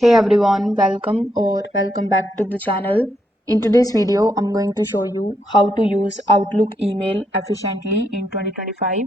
Hey everyone, welcome back to the channel. In today's video, I'm going to show you how to use Outlook email efficiently in 2025.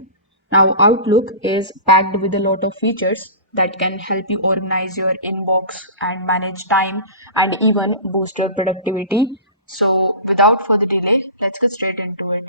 Now, Outlook is packed with a lot of features that can help you organize your inbox and manage time and even boost your productivity. So, without further delay, let's get straight into it.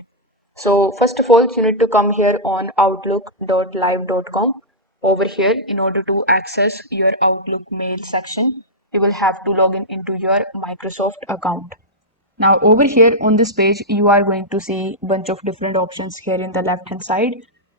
So first of all, you need to come here on outlook.live.com. Over here, in order to access your Outlook mail section, you will have to log in into your Microsoft account. Now over here on this page, you are going to see a bunch of different options here in the left hand side.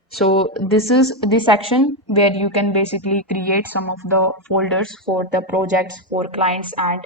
So this is the section where you can basically create some of the folders for the projects, for clients and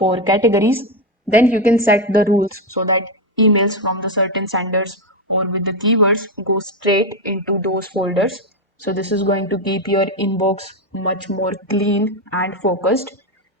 for categories. Then you can set the rules so that emails from the certain senders or with the keywords go straight into those folders. So this is going to keep your inbox much more clean and focused.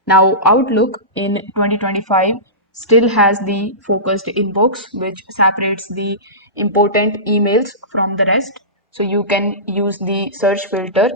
Now, Outlook in 2025 still has the focused inbox, which separates the important emails from the rest. So you can use the search filter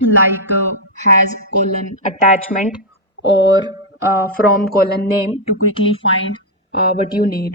like has colon attachment or from colon name to quickly find what you need.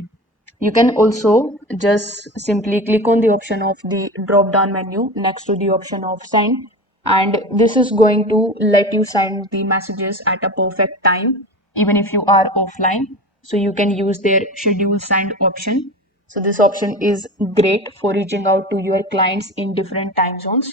You can also just simply click on the option of the drop down menu next to the option of send, and this is going to let you send the messages at a perfect time even if you are offline. So you can use their schedule send option. So this option is great for reaching out to your clients in different time zones.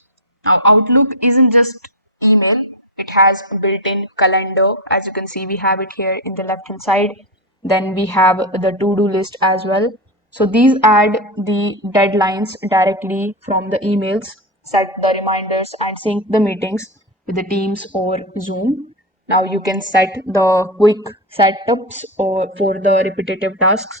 Now, Outlook isn't just email, it has built-in calendar. As you can see, we have it here in the left-hand side. Then we have the to-do list as well. So these add the deadlines directly from the emails, set the reminders and sync the meetings with the Teams or Zoom. Now you can set the quick setups or for the repetitive tasks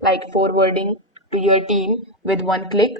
like forwarding to your team with one click.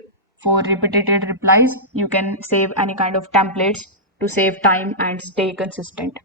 For repeated replies, you can save any kind of templates to save time and stay consistent.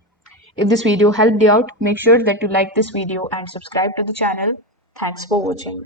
If this video helped you out, make sure that you like this video and subscribe to the channel. Thanks for watching.